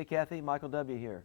Hey, Kathy, Michael W. here.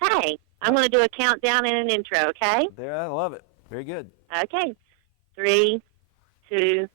Hey, I'm going to do a countdown and an intro, okay? There, I love it. Very good. Okay. Three, two.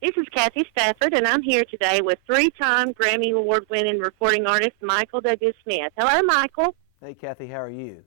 This is Kathy Stafford, and I'm here today with three-time Grammy Award-winning recording artist Michael W. Smith. Hello, Michael. Hey, Kathy, how are you?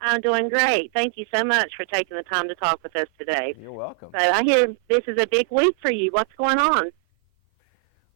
I'm doing great. Thank you so much for taking the time to talk with us today. You're welcome. So I hear this is a big week for you. What's going on?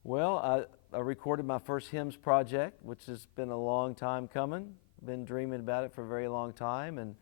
Well, I recorded my first hymns project, which has been a long time coming. Been dreaming about it for a very long time, and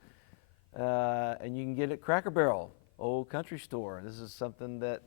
you can get it at Cracker Barrel, old country store. This is something that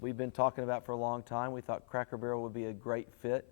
we've been talking about for a long time. We thought Cracker Barrel would be a great fit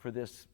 for this,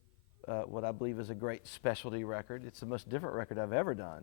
what I believe is a great specialty record. It's the most different record I've ever done,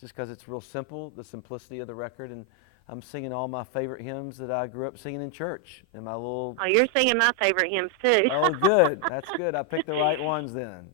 just because it's real simple, the simplicity of the record, and I'm singing all my favorite hymns that I grew up singing in church in my little. Oh, you're singing my favorite hymns too. Oh, good. That's good. I picked the right ones then.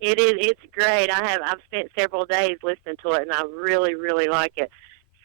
It is. It's great. I've spent several days listening to it, and I really, really like it.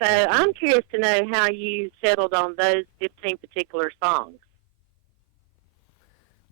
So I'm curious to know how you settled on those 15 particular songs.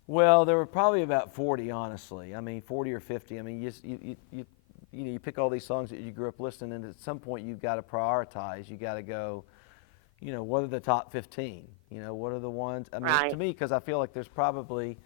Well, there were probably about 40, honestly. I mean, 40 or 50. I mean, you pick all these songs that you grew up listening, and at some point you've got to prioritize. You got to go, what are the top 15? What are the ones? I mean, Right. to me, because I feel like there's probably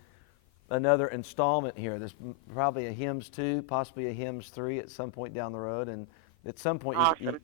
another installment here. There's probably a hymns 2, possibly a hymns 3 at some point down the road, and at some point, Awesome.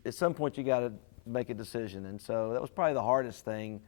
you got to make a decision. And so that was probably the hardest thing,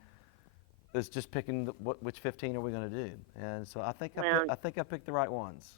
is just picking which 15 are we going to do. And so I think I picked the right ones.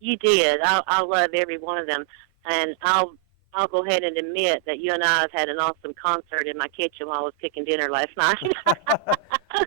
You did. I love every one of them, and I'll go ahead and admit that you and I have had an awesome concert in my kitchen while I was cooking dinner last night.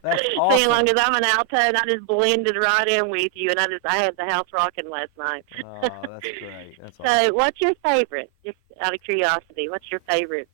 That's awesome. See, as long as I'm an alto, and I just blended right in with you, and I had the house rocking last night. Oh, that's great. That's awesome. So, what's your favorite? Just out of curiosity, what's your favorite?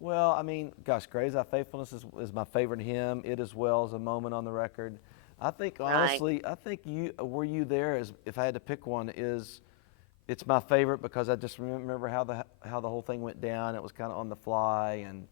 Well, I mean, gosh, Grace, Thy Faithfulness is my favorite hymn. It as well as a moment on the record. I think, honestly, Right. I think Were You There, is, if I had to pick one, it's my favorite because I just remember how the whole thing went down. It was kind of on the fly, and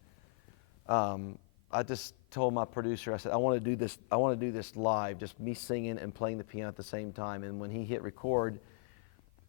I just told my producer, I said, I want to do this live, just me singing and playing the piano at the same time. And when he hit record,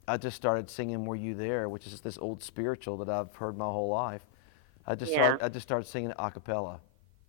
I just started singing Were You There, which is this old spiritual that I've heard my whole life. I just started singing it a cappella,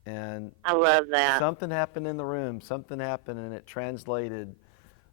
and I love that. something happened in the room. Something happened, and it translated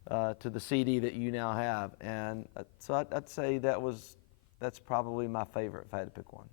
to the CD that you now have. And so I'd say that's probably my favorite if I had to pick one.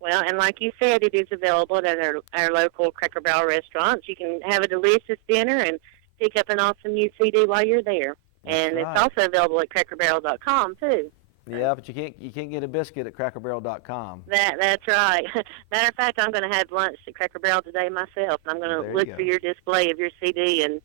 Well, and like you said, it is available at our local Cracker Barrel restaurants. You can have a delicious dinner and pick up an awesome new CD while you're there. And right. It's also available at crackerbarrel.com too. Yeah, but you can't get a biscuit at crackerbarrel.com. That's right. Matter of fact, I'm going to have lunch at Cracker Barrel today myself, and I'm going to look for your display of your CD and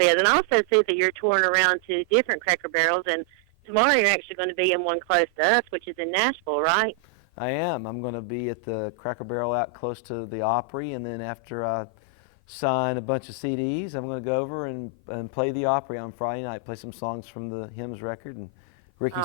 see it. And also see that you're touring around to different Cracker Barrels, and tomorrow you're actually going to be in one close to us, which is in Nashville, right? I am. I'm going to be at the Cracker Barrel out close to the Opry, and then after I sign a bunch of CDs, I'm going to go over and play the Opry on Friday night, play some songs from the hymns record, and Ricky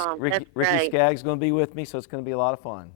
Skaggs going to be with me, so it's going to be a lot of fun.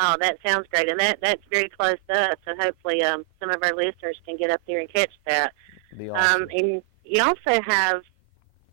Oh, that sounds great, and that's very close to us, so hopefully some of our listeners can get up there and catch that. It'd be awesome. And you also have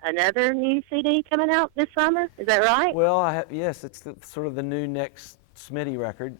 another new CD coming out this summer, is that right? Well, yes, it's sort of the new next Smitty record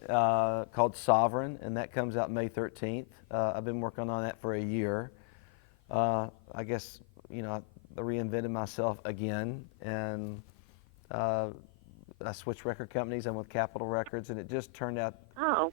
called Sovereign, and that comes out May 13th. I've been working on that for a year. I guess, I reinvented myself again, and I switched record companies. I'm with Capitol Records, and it just turned out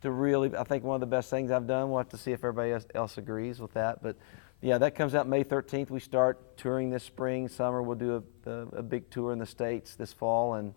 to really, I think, one of the best things I've done. We'll have to see if everybody else agrees with that. But yeah, that comes out May 13th. We start touring this spring, summer. We'll do a big tour in the States this fall, and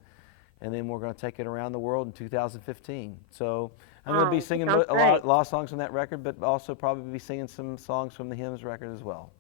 then we're going to take it around the world in 2015. So I'm going to be singing a lot of songs from that record, but also probably be singing some songs from the hymns record as well.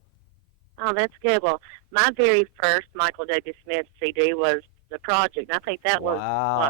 Oh, that's good. Well, my very first Michael W. Smith CD was The Project. I think that was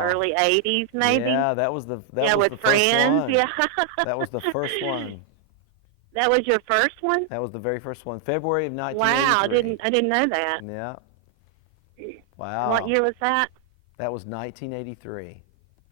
early 80s, maybe. Yeah, that was the with first friends. one. Yeah. That was the first one. That was your first one? That was the very first one, February of 1983. Wow, I didn't know that. Yeah. Wow. What year was that? That was 1983.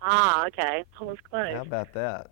Ah, okay. I was close. How about that?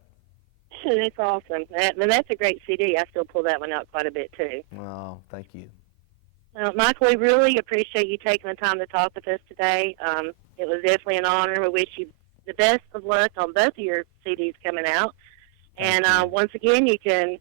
It's awesome. And that's a great CD. I still pull that one out quite a bit, too. Oh, thank you. Michael, we really appreciate you taking the time to talk with us today. It was definitely an honor. We wish you the best of luck on both of your CDs coming out. And once again, you can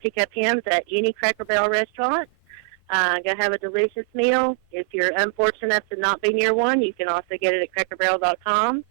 pick up hymns at any Cracker Barrel restaurant. Go have a delicious meal. If you're unfortunate enough to not be near one, you can also get it at crackerbarrel.com.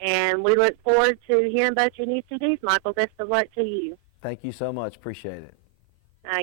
And we look forward to hearing about your new CDs, Michael. Best of luck to you. Thank you so much. Appreciate it.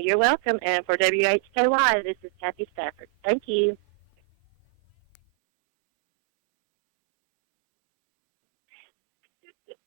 You're welcome. And for WHKY, this is Kathy Stafford. Thank you.